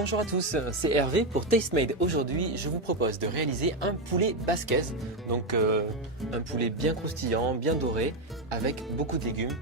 Bonjour à tous, c'est Hervé pour Tastemade. Aujourd'hui, je vous propose de réaliser un poulet basquez, donc un poulet bien croustillant, bien doré, avec beaucoup de légumes.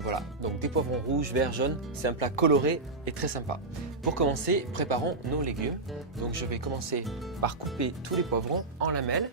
Voilà, donc des poivrons rouges, verts, jaunes, c'est un plat coloré et très sympa. Pour commencer, préparons nos légumes. Donc je vais commencer par couper tous les poivrons en lamelles.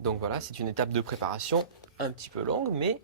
Donc voilà, c'est une étape de préparation un petit peu longue, mais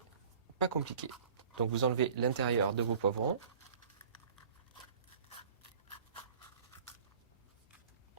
pas compliquée. Donc vous enlevez l'intérieur de vos poivrons,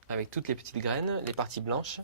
avec toutes les petites graines, les parties blanches.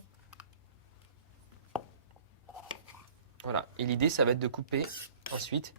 Voilà, et l'idée ça va être de couper ensuite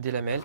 des lamelles.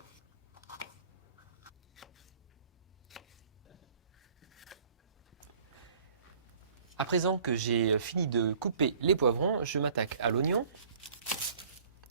À présent que j'ai fini de couper les poivrons, je m'attaque à l'oignon.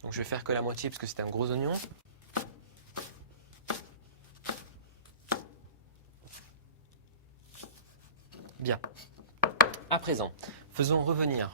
Donc je vais faire que la moitié parce que c'est un gros oignon. Bien. À présent, faisons revenir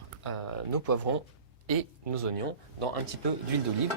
nos poivrons et nos oignons dans un petit peu d'huile d'olive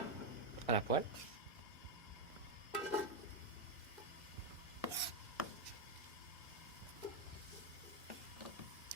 à la poêle.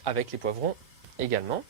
Avec les poivrons également.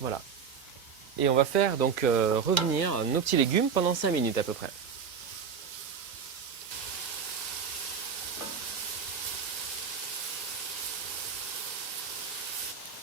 Voilà. Et on va faire donc revenir nos petits légumes pendant 5 minutes à peu près.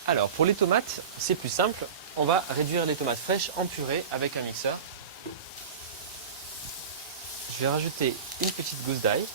Alors pour les tomates, c'est plus simple. On va réduire les tomates fraîches en purée avec un mixeur. Je vais rajouter une petite gousse d'ail.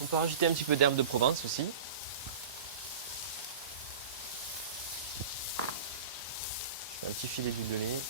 On peut rajouter un petit peu d'herbe de Provence aussi. Je fais un petit filet d'huile d'olive.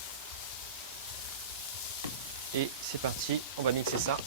Et c'est parti, on va mixer ça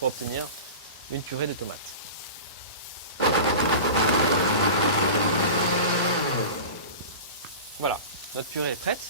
pour obtenir une purée de tomates. Voilà, notre purée est prête.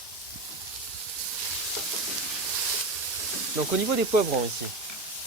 Donc au niveau des poivrons ici,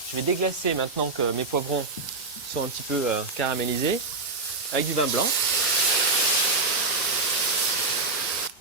je vais déglacer maintenant que mes poivrons sont un petit peu caramélisés avec du vin blanc.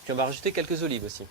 Puis on va rajouter quelques olives aussi.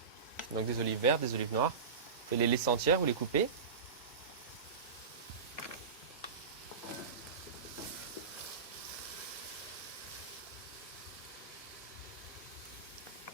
Donc des olives vertes, des olives noires. Vous pouvez les laisser entières ou les couper.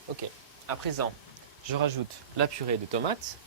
Ok, à présent, je rajoute la purée de tomates.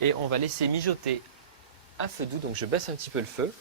Et on va laisser mijoter à feu doux, donc je baisse un petit peu le feu.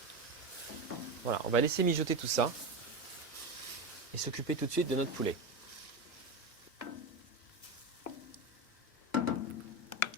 Voilà, on va laisser mijoter tout ça et s'occuper tout de suite de notre poulet.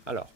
Alors,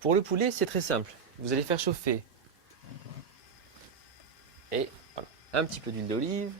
pour le poulet, c'est très simple. Vous allez faire chauffer et voilà, un petit peu d'huile d'olive.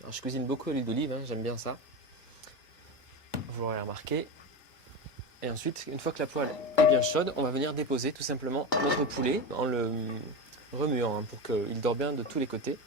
Alors, je cuisine beaucoup à l'huile d'olive, hein, j'aime bien ça. Vous l'aurez remarqué. Et ensuite, une fois que la poêle est bien chaude, on va venir déposer tout simplement notre poulet en le remuant pour qu'il dore bien de tous les côtés.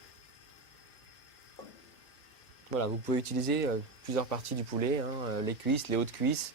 Voilà, vous pouvez utiliser plusieurs parties du poulet, hein, les cuisses, les hautes cuisses,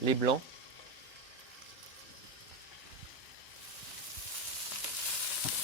les blancs.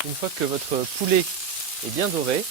Une fois que votre poulet est bien doré,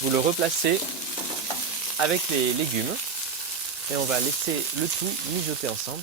vous le replacez avec les légumes et on va laisser le tout mijoter ensemble,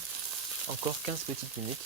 encore 15 petites minutes.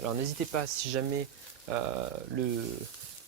Alors n'hésitez pas, si jamais le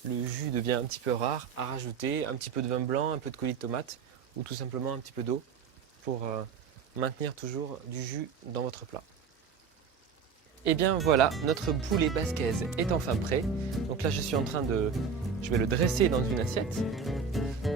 jus devient un petit peu rare, à rajouter un petit peu de vin blanc, un peu de coulis de tomate ou tout simplement un petit peu d'eau pour maintenir toujours du jus dans votre plat. Et bien voilà, notre poulet basquez est enfin prêt. Donc là je vais le dresser dans une assiette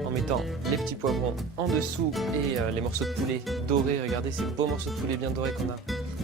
en mettant les petits poivrons en dessous et les morceaux de poulet dorés. Regardez ces beaux morceaux de poulet bien dorés qu'on a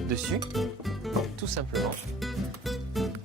dessus, tout simplement.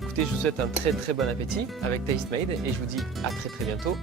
Écoutez, je vous souhaite un très très bon appétit avec Tastemade et je vous dis à très très bientôt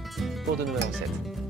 pour de nouvelles recettes.